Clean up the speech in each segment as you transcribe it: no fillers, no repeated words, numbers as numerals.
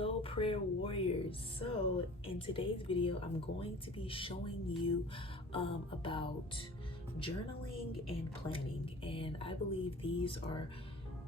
Hello prayer warriors. So in today's video I'm going to be showing you about journaling and planning, and I believe these are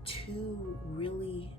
two really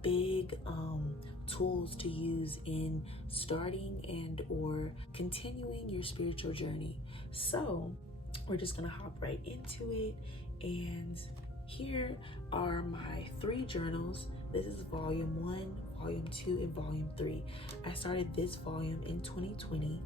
big tools to use in starting and or continuing your spiritual journey. So we're just gonna hop right into it, and here are my 3 journals. This is volume 1, volume 2, and volume 3. I started this volume in 2020,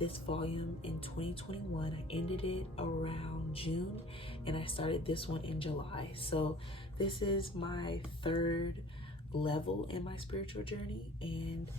this volume in 2021. I ended it around June, and I started this one in July. So this is my 3rd level in my spiritual journey, and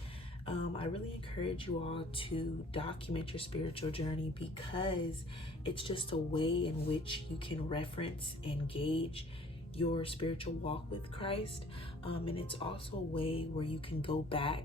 I really encourage you all to document your spiritual journey, because it's just a way in which you can reference and gauge your spiritual walk with Christ. And it's also a way where you can go back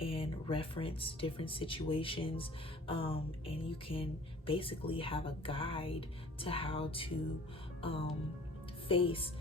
and reference different situations, and you can basically have a guide to how to face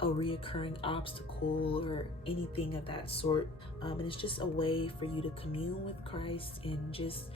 a reoccurring obstacle or anything of that sort. And it's just a way for you to commune with Christ and just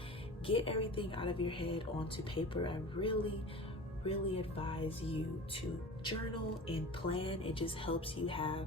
get everything out of your head onto paper. I really advise you to journal and plan. It just helps you have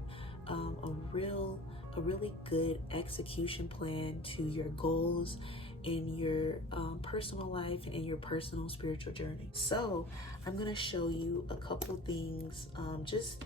a really good execution plan to your goals in your personal life and in your personal spiritual journey. So I'm gonna show you a couple things, just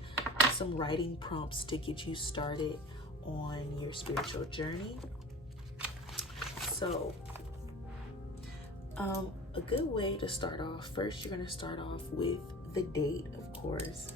some writing prompts to get you started on your spiritual journey. So a good way to start off, first you're gonna start off with the date, of course.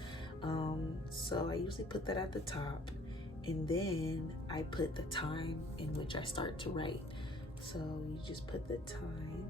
So I usually put that at the top, and then I put the time in which I start to write. So you just put the time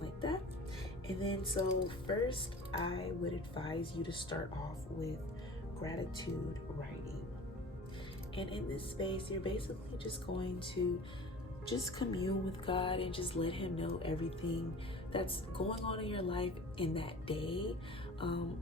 like that. And then so first I would advise you to start off with gratitude writing. And in this space, you're basically just going to just commune with God and just let him know everything that's going on in your life in that day.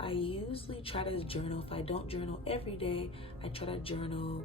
I usually try to journal. If I don't journal every day, I try to journal,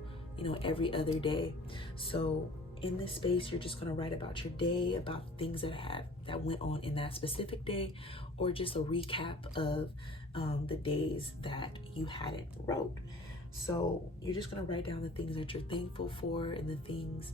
every other day. So in this space, you're just going to write about your day, about things that went on in that specific day, or just a recap of the days that you hadn't wrote. So you're just going to write down the things that you're thankful for and the things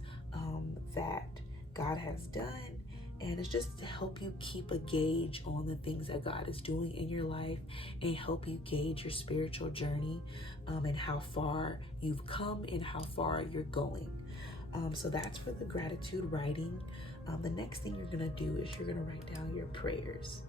that God has done. And it's just to help you keep a gauge on the things that God is doing in your life and help you gauge your spiritual journey, and how far you've come and how far you're going. So that's for the gratitude writing. The next thing you're going to do is you're going to write down your prayers.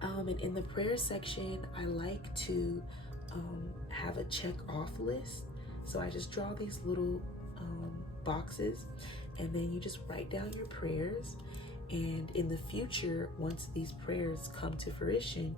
And in the prayer section, I like to have a check off list. So I just draw these little boxes, and then you just write down your prayers. And in the future, once these prayers come to fruition,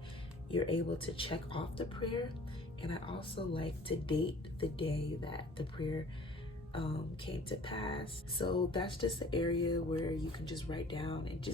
you're able to check off the prayer. And I also like to date the day that the prayer came to pass. So that's just the area where you can just write down, and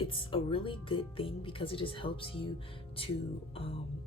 it's a really good thing because it just helps you to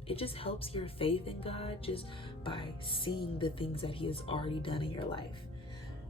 it just helps your faith in God just by seeing the things that he has already done in your life.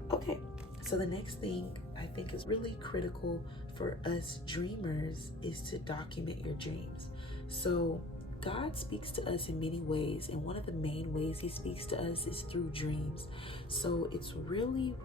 Okay, so the next thing I think is really critical for us dreamers is to document your dreams. So God speaks to us in many ways, and one of the main ways he speaks to us is through dreams. So it's really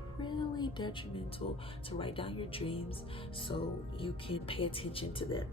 detrimental to write down your dreams so you can pay attention to them.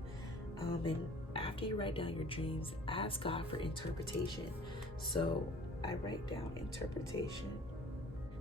And after you write down your dreams, ask God for interpretation. So I write down interpretation.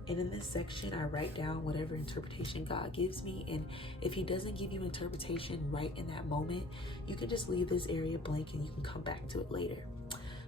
And in this section, I write down whatever interpretation God gives me. And if he doesn't give you interpretation right in that moment, you can just leave this area blank and you can come back to it later.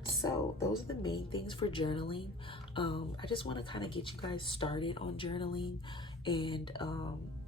So those are the main things for journaling. I just want to kind of get you guys started on journaling. And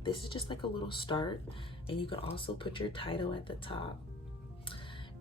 this is just like a little start. And you can also put your title at the top.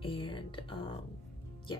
And yeah.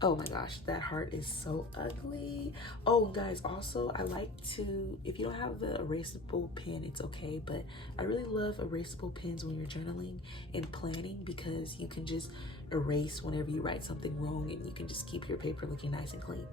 Oh my gosh, that heart is so ugly. Oh, guys, also, I like to, if you don't have the erasable pen, it's okay, but I really love erasable pens when you're journaling and planning, because you can just erase whenever you write something wrong and you can just keep your paper looking nice and clean.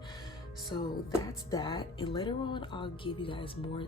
So that's that. And later on, I'll give you guys more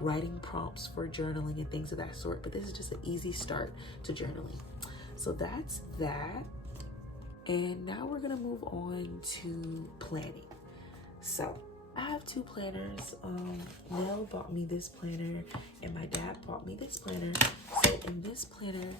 writing prompts for journaling and things of that sort. But this is just an easy start to journaling. So that's that. And now we're going to move on to planning. So I have two planners. Nell bought me this planner and my dad bought me this planner. So in this planner,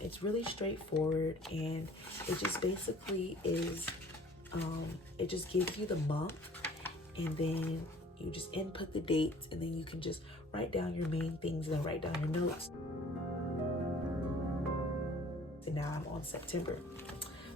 it's really straightforward, and it just basically is, it just gives you the month, and then you just input the dates, and then you can just write down your main things and then write down your notes. And now I'm on September.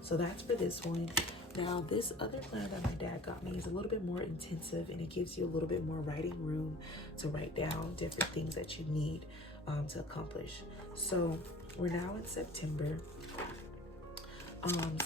So that's for this one. Now this other planner that my dad got me is a little bit more intensive, and it gives you a little bit more writing room to write down different things that you need to accomplish. So we're now in September.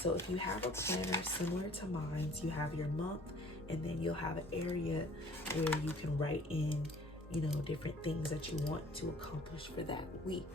So if you have a planner similar to mine, you have your month, and then you'll have an area where you can write in, you know, different things that you want to accomplish for that week.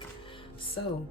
So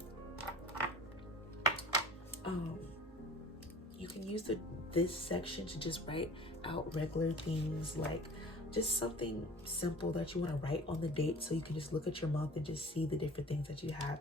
you can use this section to just write out regular things, like just something simple that you want to write on the date, so you can just look at your month and just see the different things that you have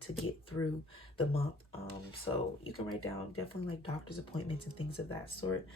to get through the month. So you can write down definitely like doctor's appointments and things of that sort.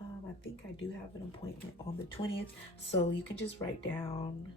I think I do have an appointment on the 20th, so you can just write down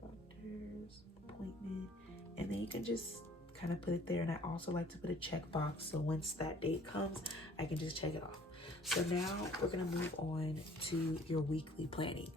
doctor's appointment, and then you can just kind of put it there. And I also like to put a checkbox, so once that date comes, I can just check it off. So now we're gonna move on to your weekly planning.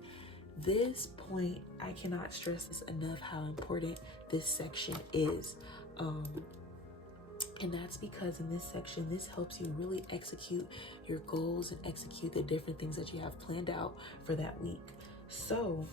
This point, I cannot stress this enough how important this section is. And that's because in this section, this helps you really execute your goals and execute the different things that you have planned out for that week. So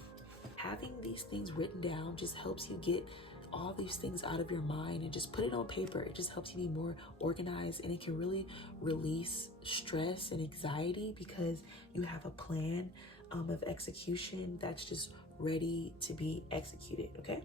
having these things written down just helps you get all these things out of your mind and just put it on paper. It just helps you be more organized, and it can really release stress and anxiety because you have a plan of execution that's just ready to be executed. Okay,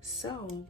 so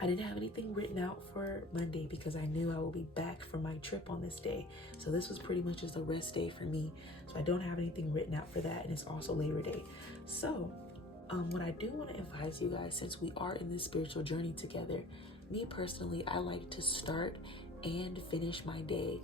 I didn't have anything written out for Monday because I knew I will be back from my trip on this day. So this was pretty much just a rest day for me. So I don't have anything written out for that, and it's also Labor Day. So what I do want to advise you guys, since we are in this spiritual journey together, me personally, I like to start and finish my day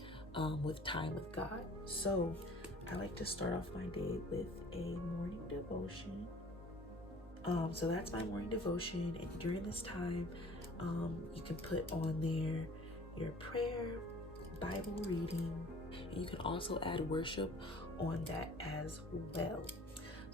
with time with God. So I like to start off my day with a morning devotion. So that's my morning devotion, and during this time, you can put on there your prayer, Bible reading, and you can also add worship on that as well.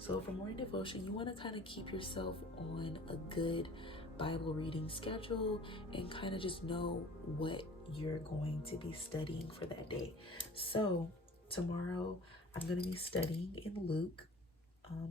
So for morning devotion, you want to kind of keep yourself on a good Bible reading schedule and kind of just know what you're going to be studying for that day. So tomorrow I'm going to be studying in Luke.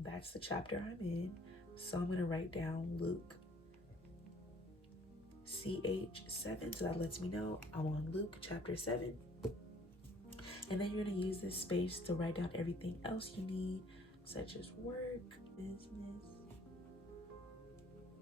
That's the chapter I'm in. So I'm going to write down Luke CH7, so that lets me know I'm on Luke chapter 7. And then you're going to use this space to write down everything else you need, such as work, business,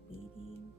meeting,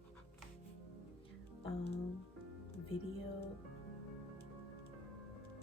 video,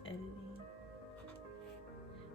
editing,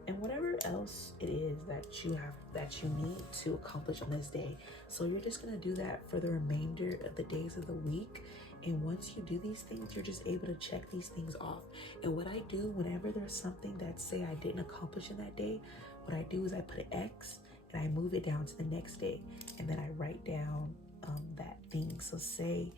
and whatever else it is that you need to accomplish on this day. So you're just gonna do that for the remainder of the days of the week. And once you do these things, you're just able to check these things off. And what I do whenever there's something that say I didn't accomplish in that day, what I do is I put an X and I move it down to the next day, and then I write down that thing. So say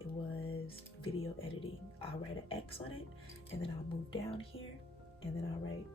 it was video editing, I'll write an X on it, and then I'll move down here, and then I'll write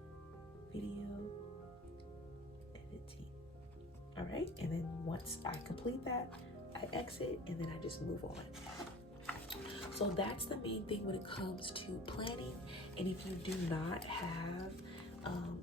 video editing. All right, and then once I complete that, I exit, and then I just move on. So that's the main thing when it comes to planning. And if you do not have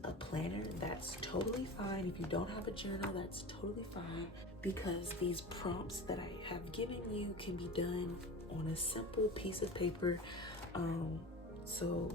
a planner, that's totally fine. If you don't have a journal, that's totally fine, because these prompts that I have given you can be done on a simple piece of paper. So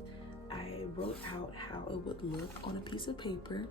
I wrote out how it would look on a piece of paper.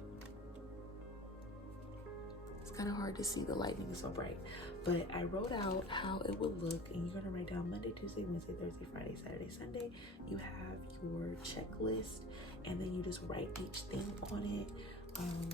It's kind of hard to see, the lightning is so bright. But I wrote out how it would look, and you're gonna write down Monday, Tuesday, Wednesday, Thursday, Friday, Saturday, Sunday. You have your checklist, and then you just write each thing on it,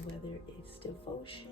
whether it's devotion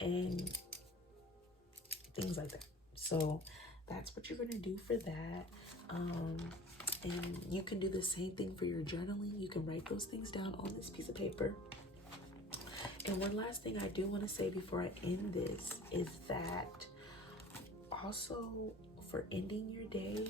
and things like that. So that's what you're gonna do for that. And you can do the same thing for your journaling. You can write those things down on this piece of paper. And one last thing I do want to say before I end this is that also for ending your day,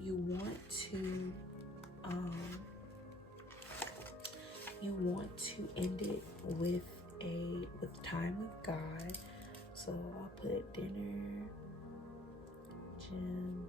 you want to end it with time with God. So I'll put dinner, gym,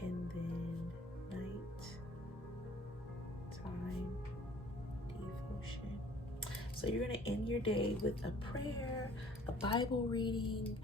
and then night time devotion. So you're going to end your day with a prayer, a Bible reading,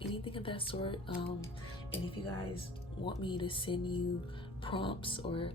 anything of that sort. And if you guys want me to send you prompts or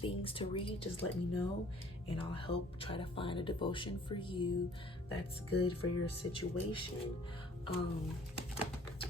things to read, just let me know, and I'll help try to find a devotion for you that's good for your situation.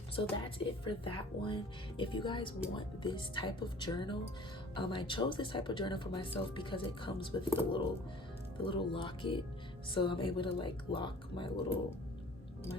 So that's it for that one. If you guys want this type of journal, I chose this type of journal for myself because it comes with the little locket, so I'm able to like lock my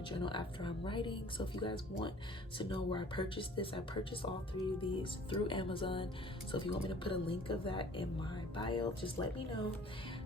journal after I'm writing. So if you guys want to know where I purchased this, I purchased all 3 of these through Amazon. So if you want me to put a link of that in my bio, just let me know.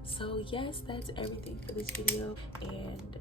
So yes, that's everything for this video, and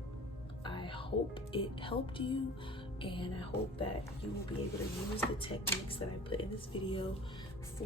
I hope it helped you, and I hope that you will be able to use the techniques that I put in this video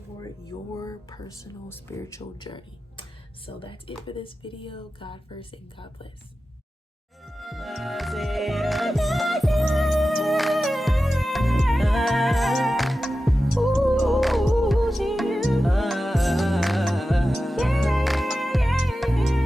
for your personal spiritual journey. So that's it for this video. God first and God bless.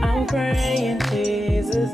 I'm praying, Jesus.